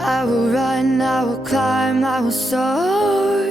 I will run, I will climb, I will soar.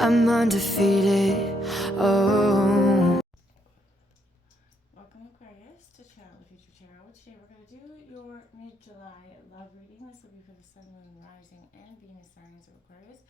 I'm undefeated. Oh. Welcome Aquarius to Channel the Future Tarot. Today we're going to do your mid-July love reading. This will be for the Sun, Moon, Rising, and Venus signs of Aquarius.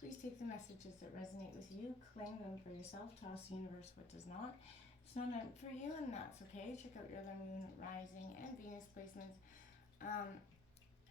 Please take the messages that resonate with you, claim them for yourself, toss the universe what does not. It's not meant for you, and that's okay. Check out your Moon, Rising, and Venus placements.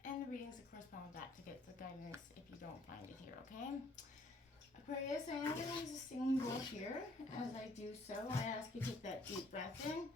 And the readings that correspond with that to get the guidance if you don't find it here, okay? Aquarius, I am going to use a singing bowl here. As I do so, I ask you to take that deep breath in.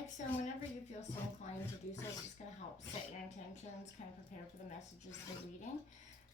Exhale whenever you feel so inclined to do so. It's just going to help set your intentions, kind of prepare for the messages of the reading.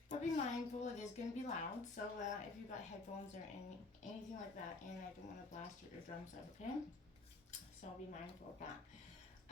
But be mindful, it is going to be loud. So if you've got headphones or anything like that, and I don't want to blast your eardrums out, okay? So be mindful of that.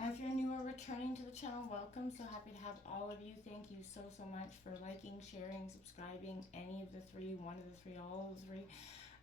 If you're new or returning to the channel, welcome. So happy to have all of you. Thank you so much for liking, sharing, subscribing, any of the three, one of the three, all of the three.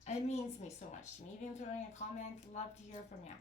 It means me so much to me. Even throwing a comment, love to hear from you.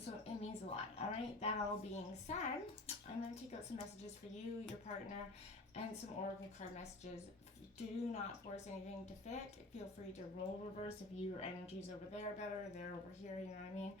So it means a lot. All right, that all being said, I'm going to take out some messages for you, your partner, and some oracle card messages. Do not force anything to fit. Feel free to roll reverse if your energy's over there better, they're over here, you know what I mean?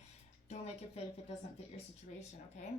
Don't make it fit if it doesn't fit your situation, okay?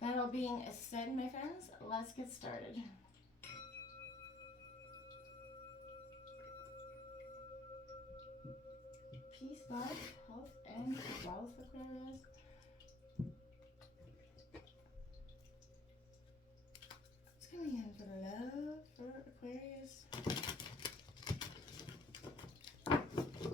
That all being said, my friends, let's get started. Peace, love, health, and wealth, Aquarius. What's coming in for love for Aquarius?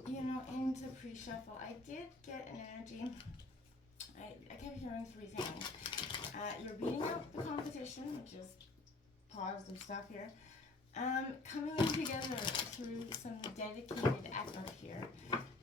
You know, into pre-shuffle, I did get an energy. I kept hearing three things. You're beating out the competition, which is positive stuff here. Coming in together through some dedicated effort here,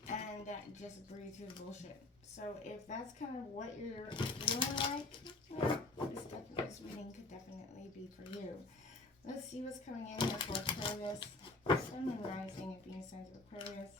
and just breathe through the bullshit. So if that's kind of what you're feeling like, yeah, this reading could definitely be for you. Let's see what's coming in here for Aquarius. Sun, Moon, Rising, and Venus signs of Aquarius.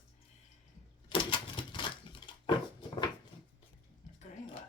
Great love.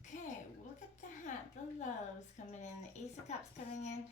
Okay, look at that. The love's coming in. The Ace of Cups coming in.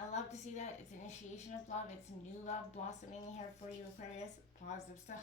I love to see that. It's initiation of love. It's new love blossoming here for you, Aquarius. Positive stuff.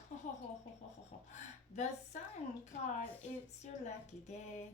The Sun card. It's your lucky day.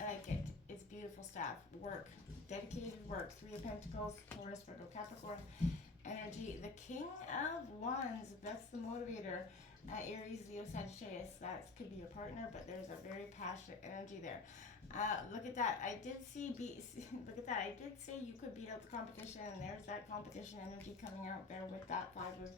I like it. It's beautiful stuff. Work. Dedicated work. Three of Pentacles. Taurus, Virgo, Capricorn. Energy. The King of Wands. That's the motivator. Aries, Leo, Sagittarius. That could be your partner, but there's a very passionate energy there. Look at that. I did see. Look at that. I did say you could beat out the competition, and there's that competition energy coming out there with that Five of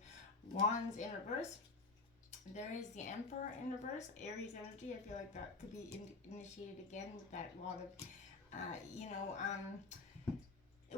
Wands in reverse. There is the Emperor in reverse, Aries energy. I feel like that could be initiated again with that lot of,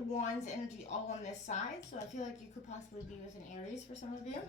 Wands energy all on this side. So I feel like you could possibly be with an Aries for some of you.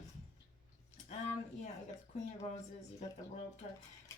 You got the Queen of Roses, you got the World card.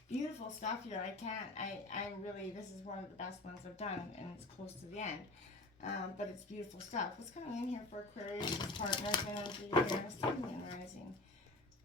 Beautiful stuff here. I'm really, this is one of the best ones I've done, and it's close to the end. But it's beautiful stuff. What's coming in here for Aquarius' partners energy here? Sun, Moon, Rising.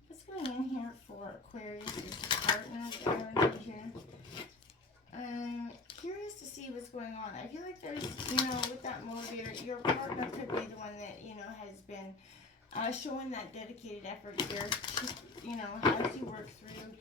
What's going in here for Aquarius' partners energy here? I'm curious to see what's going on. I feel like there's, with that motivator, your partner could be the one that, has been showing that dedicated effort here, as you work through,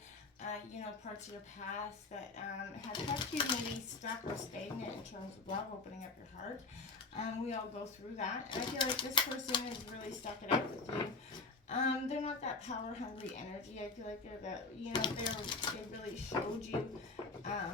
parts of your past that have kept you maybe stuck or stagnant in terms of love, opening up your heart. We all go through that, and I feel like this person has really stuck it out with you. They're not that power-hungry energy. I feel like they're that, they really showed you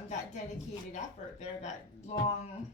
that dedicated effort. They're that long,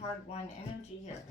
hard-won energy here.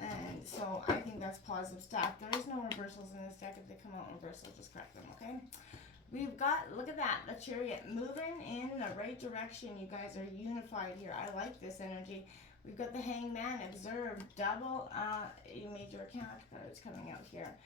And so I think that's positive stuff. There is no reversals in this deck. If they come out in reversal, just correct them, okay? We've got, look at that, the Chariot moving in the right direction. You guys are unified here. I like this energy. We've got the Hangman, observe, double major account cards coming out here.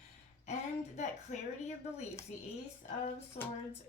And that clarity of belief, the Ace of Swords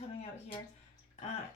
coming out here.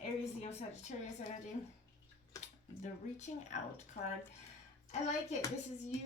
Aries, Leo, Sagittarius energy. the reaching out card. I like it. This is you,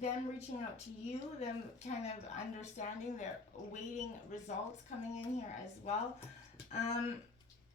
them reaching out to you, them kind of understanding, they're awaiting results coming in here as well.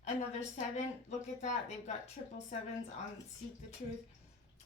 Another 7, look at that. They've got triple 7s on Seek the Truth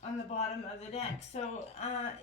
on the bottom of the deck. So,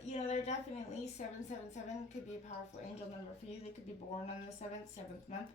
you know, they're definitely 777 could be a powerful angel number for you. They could be born on the 7th month.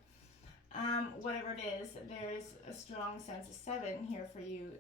Whatever it is, there is a strong sense of 7 here for you.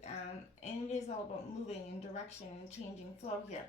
And it is all about moving in direction and changing flow here.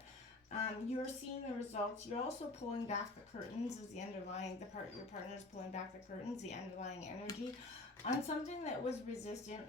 You're seeing the results. You're also pulling back the curtains is the underlying, your partner is pulling back the curtains, the underlying energy on something that was resistant,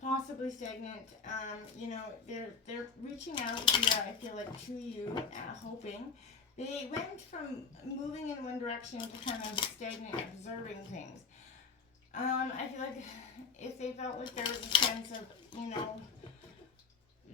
possibly stagnant. You know, they're reaching out here, I feel like, to you, hoping. They went from moving in one direction to kind of stagnant, observing things. I feel like if they felt like there was a sense of, you know,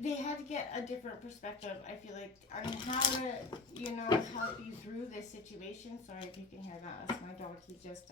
they had to get a different perspective, I feel like, on how to, you know, help you through this situation. Sorry if you can hear that. That's my dog. He's just,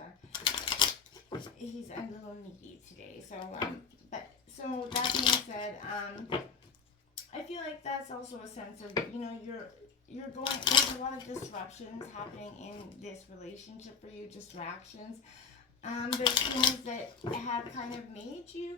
he's a little needy today. So, so that being said, I feel like that's also a sense of, you know, you're going, there's a lot of disruptions happening in this relationship for you, distractions. There's things that have kind of made you,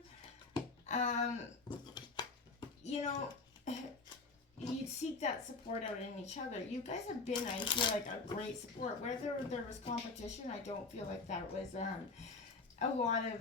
you know, you seek that support out in each other. You guys have been, I feel like, a great support. Whether there was competition, I don't feel like that was a lot of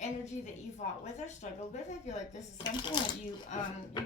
energy that you fought with or struggled with. I feel like this is something that you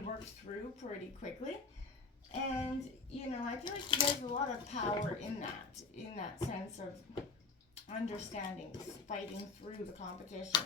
worked through pretty quickly. And, you know, I feel like there's a lot of power in that sense of understanding, fighting through the competition.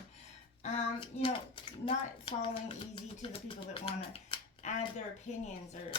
You know, not falling easy to the people that want to add their opinions or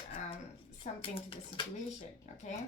something to the situation, okay?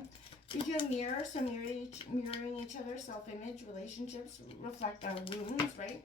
You do a mirror, so mirroring each other, self-image, relationships reflect our wounds, right?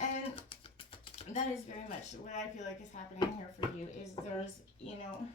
And that is very much what I feel like is happening here for you, is there's, you know,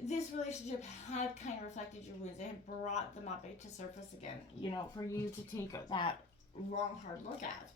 this relationship had kind of reflected your wounds. It had brought them up to surface again, you know, for you to take that long, hard look at.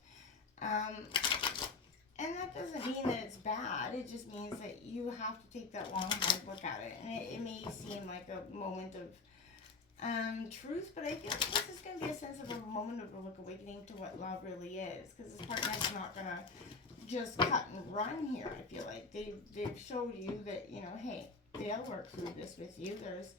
And that doesn't mean that it's bad. It just means that you have to take that long, hard look at it. And it may seem like a moment of truth, but I feel like this is going to be a sense of a moment of awakening to what love really is. Because this partner's not going to just cut and run here, I feel like. They've showed you that, you know, hey, they'll work through this with you. There's,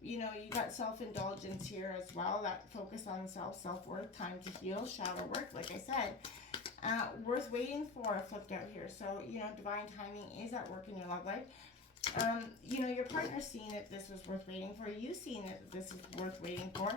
you know, you got self-indulgence here as well, that focus on self-worth, time to heal, shadow work, like I said. Worth waiting for, flipped out here. So, you know, divine timing is at work in your love life. You know, your partner's seen that this was worth waiting for. You've seen that this is worth waiting for.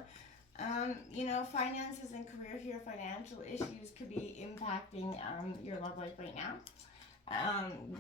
You know, finances and career here, financial issues could be impacting your love life right now.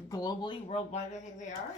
Globally, worldwide, I think they are.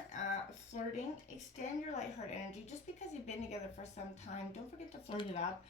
Flirting, extend your lighthearted energy. Just because you've been together for some time, don't forget to flirt it up,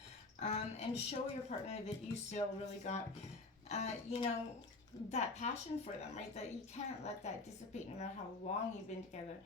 and show your partner that you still really got, you know, that passion for them, right? That you can't let that dissipate no matter how long you've been together.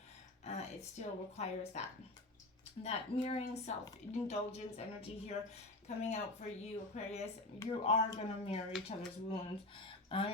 It still requires that mirroring self-indulgence energy here coming out for you, Aquarius. You are going to mirror each other's wounds.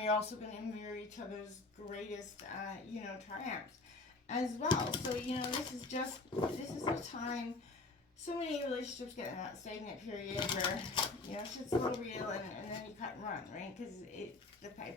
You're also going to mirror each other's greatest, you know, triumphs as well. So, you know, this is a time, so many relationships get in that stagnant period where, you know, shit's a little real and then you cut and run, right? Because it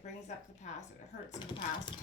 brings up the past, it hurts the past.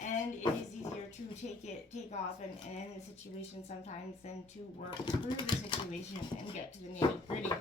And it is easier to take off and end the situation sometimes than to work through the situation and get to the nitty gritty.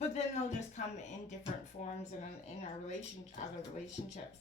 But then they'll just come in different forms in our other relationships.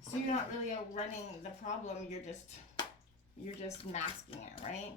So you're not really outrunning the problem. You're just masking it, right?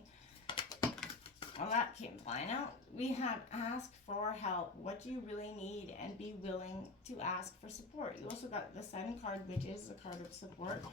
Well, that came flying out. We have ask for help. What do you really need? And be willing to ask for support. You also got the Sun card, which is a card of support.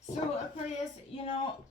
So Aquarius, you know,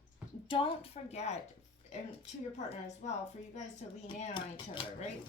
don't forget, and to your partner as well, for you guys to lean in on each other, right?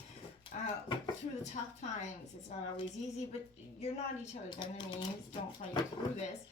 Through the tough times, it's not always easy, but you're not each other's enemies. Don't fight through this.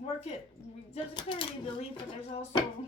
Work it. There's a clarity of belief, but there's also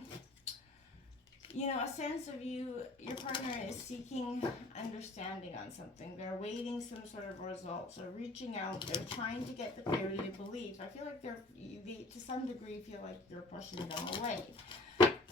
a sense of your partner is seeking understanding on something. They're waiting some sort of results or reaching out. They're trying to get the clarity of belief. I feel like they to some degree feel like you're pushing them away.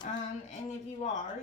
And if you are,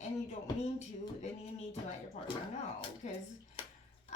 and you don't mean to, then you need to let your partner know, because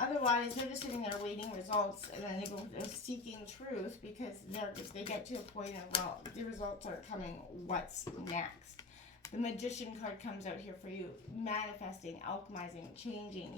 otherwise they're just sitting there waiting results, and then they're seeking truth, because they get to a point of, well, the results aren't coming, what's next? The Magician card comes out here for you, manifesting, alchemizing, changing.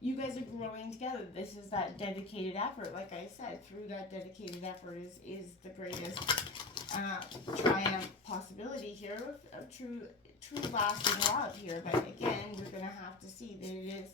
You guys are growing together. This is that dedicated effort. Like I said, through that dedicated effort is the greatest triumph possibility here of true lasting love here. But again, you're going to have to see that it is,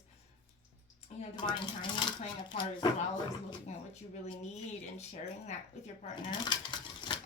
divine timing playing a part, as well as looking at what you really need and sharing that with your partner.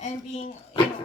And being,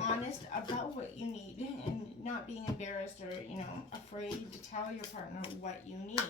honest about what you need, and not being embarrassed or, afraid to tell your partner what you need.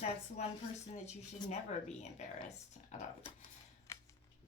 That's one person that you should never be embarrassed about.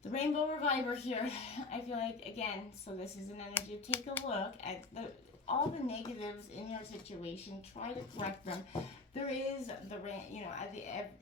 The Rainbow Reviver here, I feel like, again, so this is an energy of take a look at all the negatives in your situation, try to correct them. There is the rain,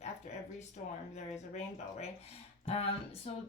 after every storm, there is a rainbow, right? So,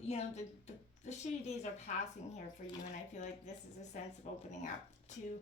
the shitty days are passing here for you, and I feel like this is a sense of opening up to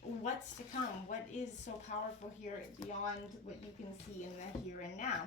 what's to come, what is so powerful here beyond what you can see in the here and now.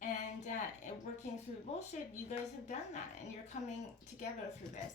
And working through the bullshit, you guys have done that, and you're coming together through this.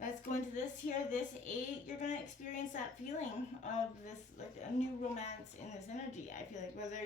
Let's go into this here, this 8, you're going to experience that feeling of this, like a new romance in this energy. I feel like whether,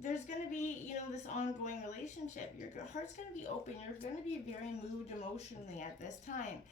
there's going to be, this ongoing relationship. Your heart's going to be open. You're going to be very moved emotionally at this time.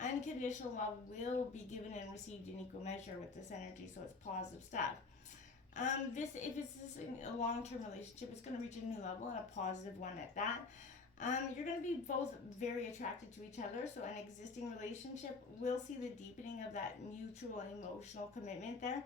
Unconditional love will be given and received in equal measure with this energy, so it's positive stuff. If it's a long-term relationship, it's going to reach a new level, and a positive one at that. You're going to be both very attracted to each other, so an existing relationship will see the deepening of that mutual emotional commitment there.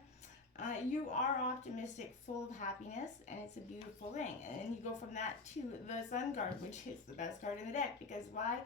You are optimistic, full of happiness, and it's a beautiful thing. And you go from that to the Sun card, which is the best card in the deck. Because why?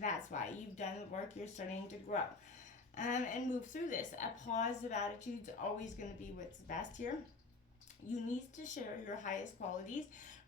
That's why. You've done the work. You're starting to grow. And move through this. A positive attitude's always going to be what's best here. You need to share your highest qualities.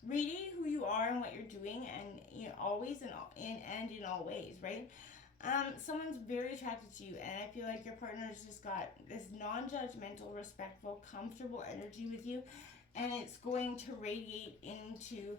Reading who you are and what you're doing, and always in all ways, right? Someone's very attracted to you, and I feel like your partner's just got this non-judgmental, respectful, comfortable energy with you, and it's going to radiate into,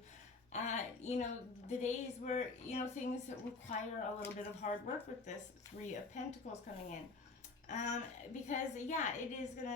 the days where, things that require a little bit of hard work with this 3 of Pentacles coming in. Because, it is going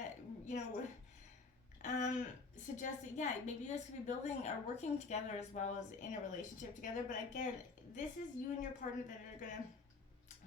to, suggest that, maybe you guys could be building or working together as well as in a relationship together. But again, this is you and your partner that are going to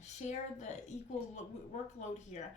share the equal workload here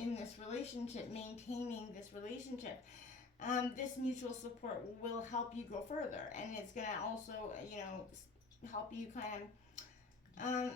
in this relationship, maintaining this relationship. This mutual support will help you go further, and it's going to also, help you kind of,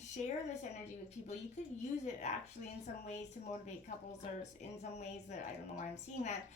share this energy with people. You could use it actually in some ways to motivate couples, or in some ways that, I don't know why I'm seeing that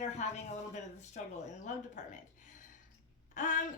are having a little bit of the struggle in the love department.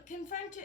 Confront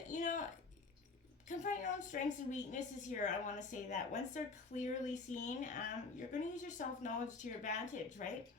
your own strengths and weaknesses here. I want to say that once they're clearly seen, you're going to use your self-knowledge to your advantage, right?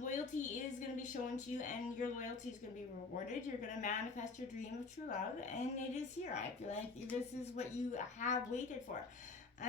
Loyalty is going to be shown to you, and your loyalty is going to be rewarded. You're going to manifest your dream of true love, and it is here. I feel like this is what you have waited for.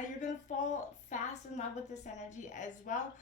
You're going to fall fast in love with this energy as well.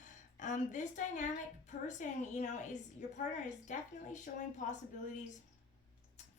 This dynamic person, is your partner is definitely showing possibilities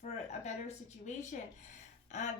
for a better situation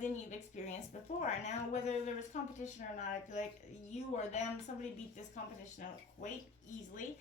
than you've experienced before. Now, whether there was competition or not, I feel like you or them, somebody beat this competition out quite easily.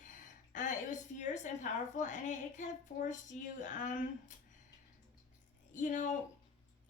It was fierce and powerful, and it kind of forced you,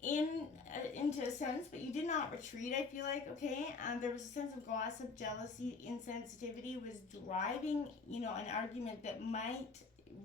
into a sense, but you did not retreat, I feel like, okay? There was a sense of gossip, jealousy, insensitivity was driving, an argument that might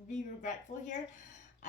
be regretful here.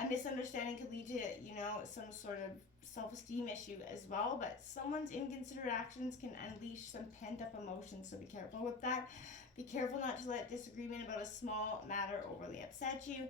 A misunderstanding could lead to, some sort of self-esteem issue as well, but someone's inconsiderate actions can unleash some pent-up emotions, so be careful with that. Be careful not to let disagreement about a small matter overly upset you.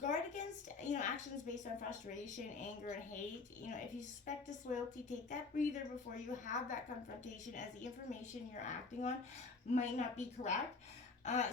Guard against, actions based on frustration, anger, and hate. If you suspect disloyalty, take that breather before you have that confrontation, as the information you're acting on might not be correct.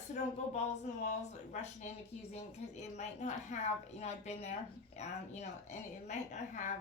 So don't go balls in the walls, rushing in, accusing, because it might not have, I've been there, and it might not have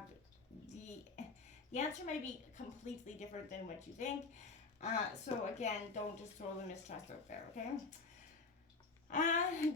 the answer might be completely different than what you think. So again, don't just throw the mistrust out there, okay?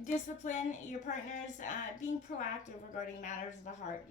Discipline your partners, being proactive regarding matters of the heart,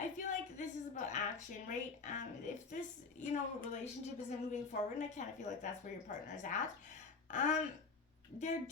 I feel like this is about action, right? If this, relationship isn't moving forward, and I kind of feel like that's where your partner is at, they're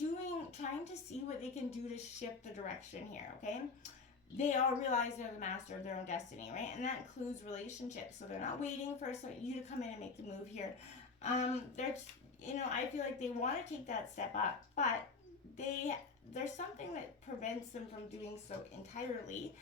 trying to see what they can do to shift the direction here, okay? They all realize they're the master of their own destiny, right? And that includes relationships. So they're not waiting for you to come in and make the move here. I feel like they want to take that step up, but there's something that prevents them from doing so entirely.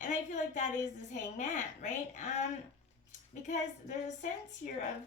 And I feel like that is this hangman, right? Because there's a sense here of,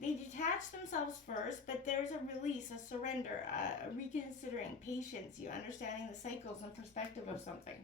they detach themselves first, but there's a release, a surrender, a reconsidering, patience, understanding the cycles and perspective of something.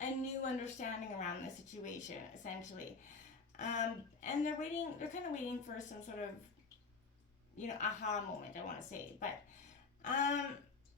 A new understanding around the situation, essentially. And they're kind of waiting for some sort of, aha moment, I want to say. But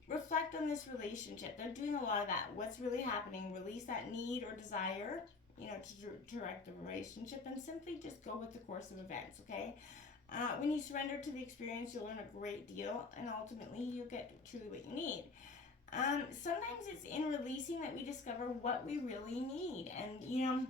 reflect on this relationship. They're doing a lot of that. What's really happening? Release that need or desire, to direct the relationship, and simply just go with the course of events, okay? When you surrender to the experience, you'll learn a great deal, and ultimately you'll get truly what you need. Sometimes it's in releasing that we discover what we really need, and,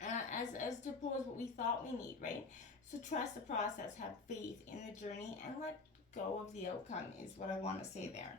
as opposed to what we thought we need, right? So trust the process, have faith in the journey, and let go of the outcome is what I want to say there.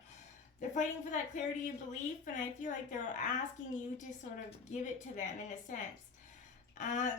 They're fighting for that clarity of belief, and I feel like they're asking you to sort of give it to them in a sense.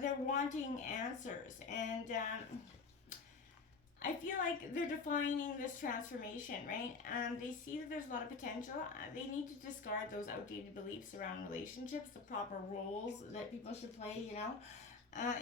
They're wanting answers, and I feel like they're defining this transformation, right? They see that there's a lot of potential. They need to discard those outdated beliefs around relationships, the proper roles that people should play,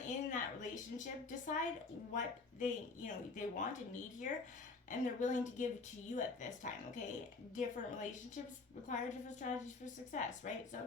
in that relationship. Decide what they want and need here, and they're willing to give to you at this time, okay? Different relationships require different strategies for success, right? So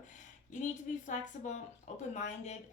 you need to be flexible, open-minded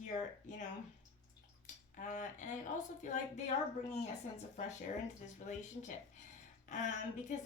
here, and I also feel like they are bringing a sense of fresh air into this relationship, because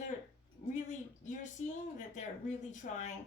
you're seeing that they're really trying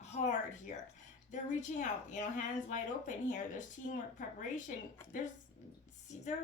hard here. They're reaching out, hands wide open here. There's teamwork, preparation. They're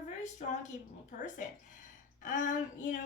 a very strong, capable person.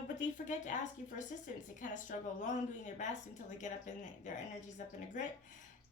But they forget to ask you for assistance. They kind of struggle alone, doing their best until they get their energy's up in a grit.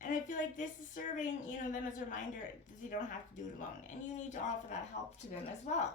And I feel like this is serving, them as a reminder that they don't have to do it alone. And you need to offer that help to them as well.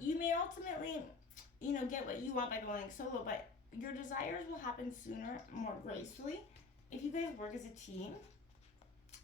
You may ultimately, get what you want by going solo, but your desires will happen sooner, more gracefully, if you guys work as a team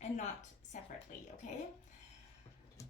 and not separately, okay?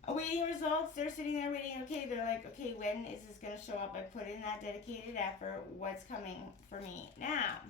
Awaiting results, they're sitting there waiting, okay, they're like, okay, when is this going to show up? I put in that dedicated effort, what's coming for me now?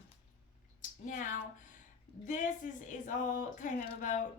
This is all kind of about,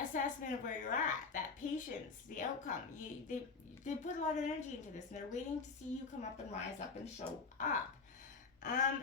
assessment of where you're at, that patience, the outcome. They put a lot of energy into this, and they're waiting to see you come up and rise up and show up.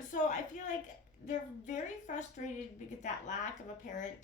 So I feel like they're very frustrated because that lack of apparent,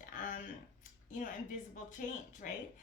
invisible change, right?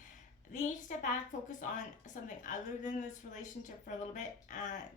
They need to step back, focus on something other than this relationship for a little bit.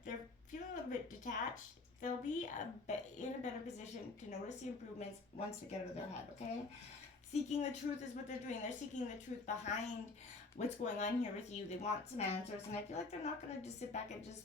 They're feeling a little bit detached. They'll be in a better position to notice the improvements once they get out of their head, okay? Seeking the truth is what they're doing. They're seeking the truth behind what's going on here with you. They want some answers, and I feel like they're not going to just sit back and just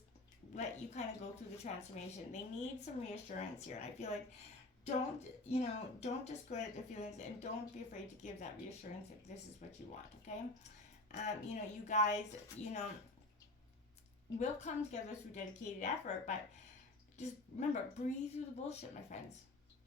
let you kind of go through the transformation. They need some reassurance here, and I feel like don't discredit their feelings, and don't be afraid to give that reassurance if this is what you want, okay? You guys, will come together through dedicated effort, but just remember, breathe through the bullshit, my friends.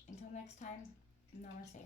Until next time, namaste.